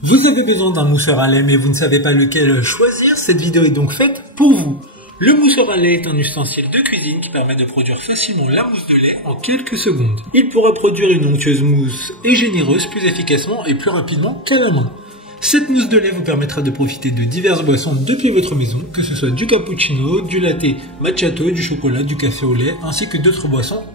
Vous avez besoin d'un mousseur à lait mais vous ne savez pas lequel choisir, cette vidéo est donc faite pour vous. Le mousseur à lait est un ustensile de cuisine qui permet de produire facilement la mousse de lait en quelques secondes. Il pourra produire une onctueuse mousse et généreuse plus efficacement et plus rapidement qu'à la main. Cette mousse de lait vous permettra de profiter de diverses boissons depuis votre maison, que ce soit du cappuccino, du latte macchiato, du chocolat, du café au lait, ainsi que d'autres boissons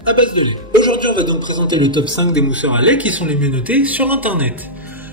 à base de lait. Aujourd'hui, on va donc présenter le top 5 des mousseurs à lait qui sont les mieux notés sur internet.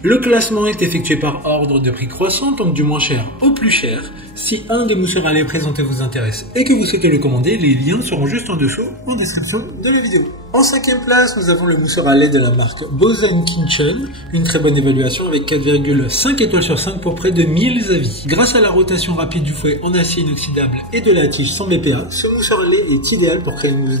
Le classement est effectué par ordre de prix croissant, donc du moins cher au plus cher. Si un des mousseurs à lait présentés vous intéresse et que vous souhaitez le commander, les liens seront juste en dessous en description de la vidéo. En 5e place, nous avons le mousseur à lait de la marque Bose & Kitchen, une très bonne évaluation avec 4,5 étoiles sur 5 pour près de 1000 avis. Grâce à la rotation rapide du fouet en acier inoxydable et de la tige sans BPA, ce mousseur à lait est idéal pour créer une mousse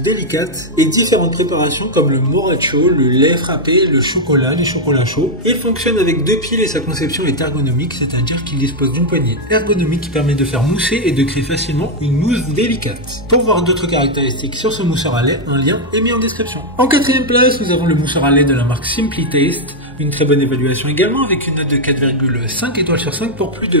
délicate et différentes préparations comme le moracho, le lait frappé, le chocolat, les chocolats chauds. Il fonctionne avec 2 piles et sa conception est ergonomique, c'est-à-dire qu'il dispose d'une poignée ergonomique qui permet de faire mousser et de créer facilement une mousse délicate. Pour voir d'autres caractéristiques sur ce mousseur à lait, un lien est mis en description. En 4e place, nous avons le mousseur à lait de la marque Simply Taste, une très bonne évaluation également avec une note de 4,5 étoiles sur 5 pour plus de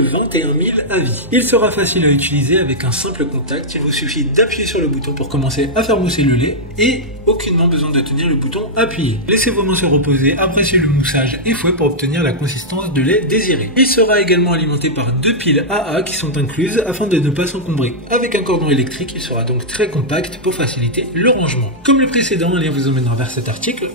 21 000 avis. Il sera facile à utiliser avec un simple contact, il vous suffit d'appuyer sur le bouton pour commencer à faire mousser le lait et aucunement besoin de tenir le bouton appuyé. Laissez vos mains se reposer, appréciez le moussage et fouet pour obtenir la consistance de lait désirée. Il sera également alimenté par 2 piles AA qui sont incluses afin de ne pas s'encombrer. Avec un cordon électrique, il sera donc très compact pour faciliter le rangement. Comme le précédent, un lien vous emmènera vers cet article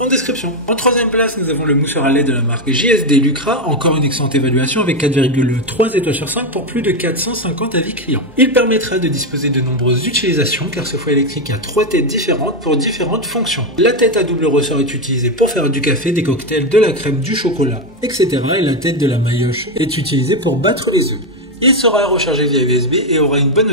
en description. En 3e place, nous avons le mousseur à lait de la marque JSD Lucra, encore une excellente évaluation avec 4,3 étoiles sur 5 pour plus de 450 avis clients. Il permettra de disposer de nombreuses utilisations car ce fouet électrique a 3 têtes différentes pour différentes fonctions. La tête à double ressort est utilisée pour faire du café, des cocktails, de la crème, du chocolat, etc. Et la tête de la maillotche est utilisée pour battre les œufs. Il sera rechargé via USB et aura une bonne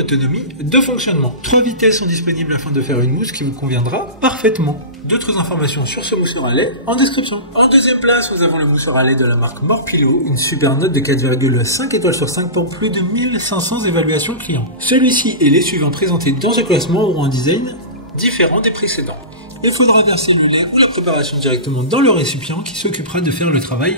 autonomie de fonctionnement. 3 vitesses sont disponibles afin de faire une mousse qui vous conviendra parfaitement. D'autres informations sur ce mousseur à lait en description. En 2e place, nous avons le mousseur à lait de la marque Morpillo, une super note de 4,5 étoiles sur 5 pour plus de 1500 évaluations clients. Celui-ci et les suivants présentés dans ce classement auront un design différent des précédents. Il faudra verser le lait ou la préparation directement dans le récipient qui s'occupera de faire le travail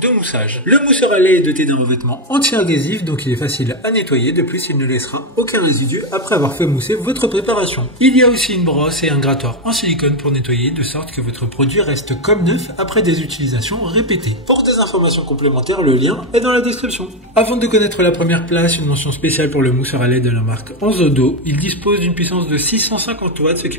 de moussage. Le mousseur à lait est doté d'un revêtement anti-adhésif, donc il est facile à nettoyer. De plus, il ne laissera aucun résidu après avoir fait mousser votre préparation. Il y a aussi une brosse et un grattoir en silicone pour nettoyer, de sorte que votre produit reste comme neuf après des utilisations répétées. Pour des informations complémentaires, le lien est dans la description. Avant de connaître la première place, une mention spéciale pour le mousseur à lait de la marque Anzodo. Il dispose d'une puissance de 650 watts, ce qui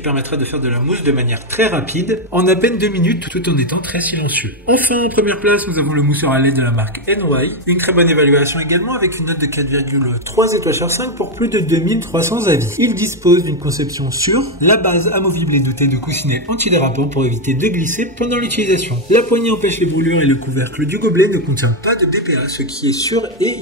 permettra de faire de la mousse de manière très rapide, en à peine 2 minutes, tout en étant très silencieux. Enfin, en première place, nous avons le mousseur à lait de la marque NY, une très bonne évaluation également avec une note de 4,3 étoiles sur 5 pour plus de 2300 avis. Il dispose d'une conception sûre, la base amovible est dotée de coussinets antidérapants pour éviter de glisser pendant l'utilisation. La poignée empêche les brûlures et le couvercle du gobelet ne contient pas de BPA, ce qui est sûr et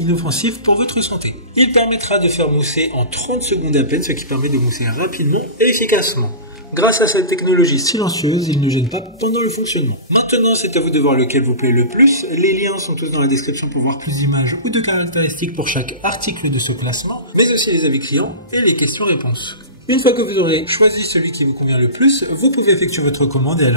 inoffensif pour votre santé. Il permettra de faire mousser en 30 secondes à peine, ce qui permet de mousser rapidement et efficacement. Grâce à cette technologie silencieuse, il ne gêne pas pendant le fonctionnement. Maintenant, c'est à vous de voir lequel vous plaît le plus. Les liens sont tous dans la description pour voir plus d'images ou de caractéristiques pour chaque article de ce classement, mais aussi les avis clients et les questions-réponses. Une fois que vous aurez choisi celui qui vous convient le plus, vous pouvez effectuer votre commande et elle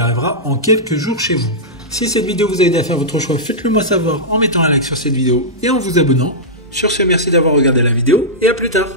arrivera en quelques jours chez vous. Si cette vidéo vous a aidé à faire votre choix, faites-le moi savoir en mettant un like sur cette vidéo et en vous abonnant. Sur ce, merci d'avoir regardé la vidéo et à plus tard.